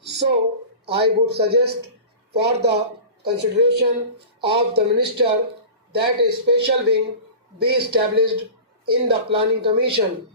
So I would suggest for the consideration of the minister that a special wing be established in the planning commission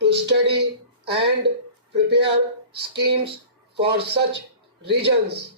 to study and prepare schemes for such regions.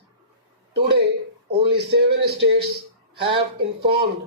Today, only 7 states have informed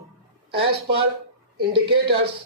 as per indicators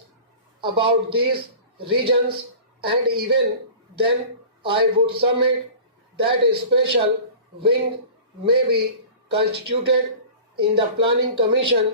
about these regions, and even then I would submit that a special wing may be constituted in the planning commission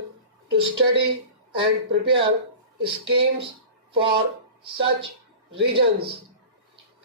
to study and prepare schemes for such regions.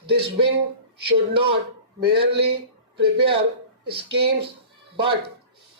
This wing should not merely prepare schemes, but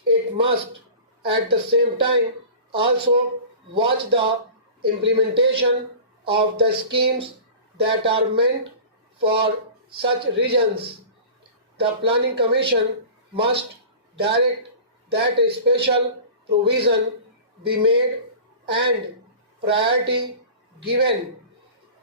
it must at the same time also watch the implementation of the schemes that are meant for such regions. The Planning Commission must direct that a special provision be made and priority given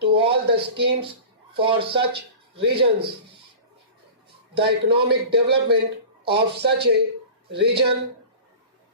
to all the schemes for such regions. The economic development of such a region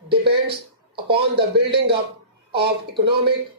depends upon the building up of economic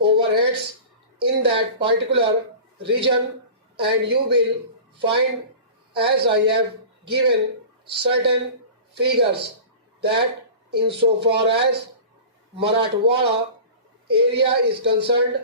overheads in that particular region, and you will find, as I have given certain figures, that insofar as Marathwada area is concerned,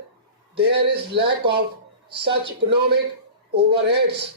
there is lack of such economic overheads.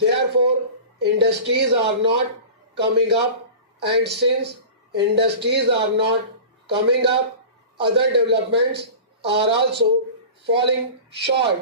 Therefore, industries are not coming up, and since industries are not coming up, other developments are also falling short.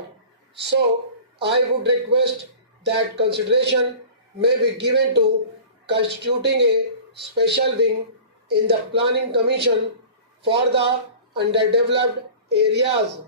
So, I would request that consideration may be given to constituting a special wing in the Planning Commission for the underdeveloped areas.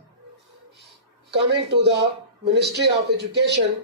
Coming to the Ministry of Education,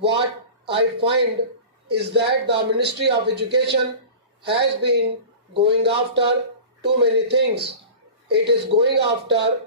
what I find is that the Ministry of Education has been going after too many things. It is going after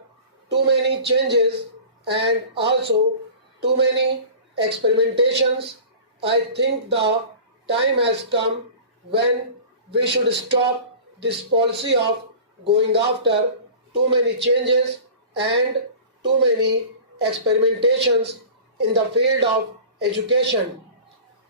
too many changes and also too many experimentations. I think the time has come when we should stop this policy of going after too many changes and too many experimentations in the field of education.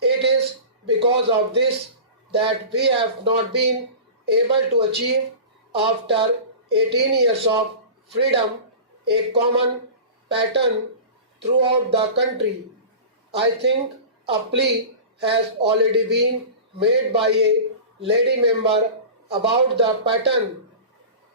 It is because of this that we have not been able to achieve, after 18 years of freedom, a common pattern throughout the country. I think a plea has already been made by a lady member about the pattern.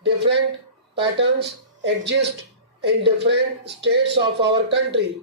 Different patterns exist in different states of our country.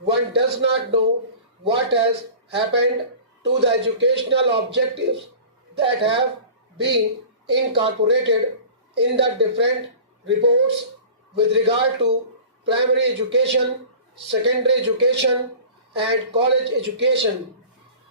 One does not know what has happened to the educational objectives that have been incorporated in the different reports with regard to primary education, secondary education, and college education.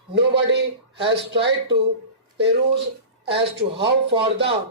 Nobody has tried to peruse as to how far the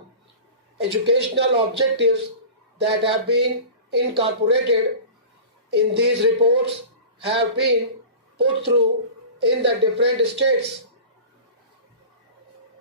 educational objectives that have been incorporated in these reports have been put through in the different states.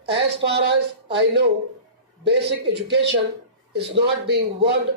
As far as I know, basic education is not being worked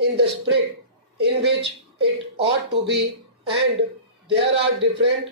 in the spirit in which it ought to be, and there are different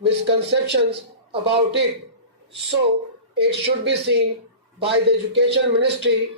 misconceptions about it. So it should be seen by the Education Ministry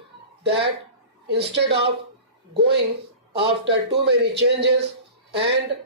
that instead of going after too many changes and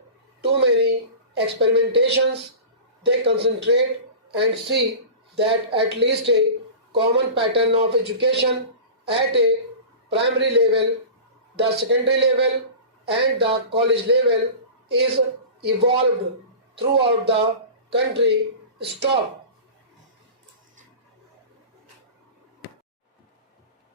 too many experimentations, they concentrate and see that at least a common pattern of education at a primary level, the secondary level, and the college level is evolved throughout the country. Stop.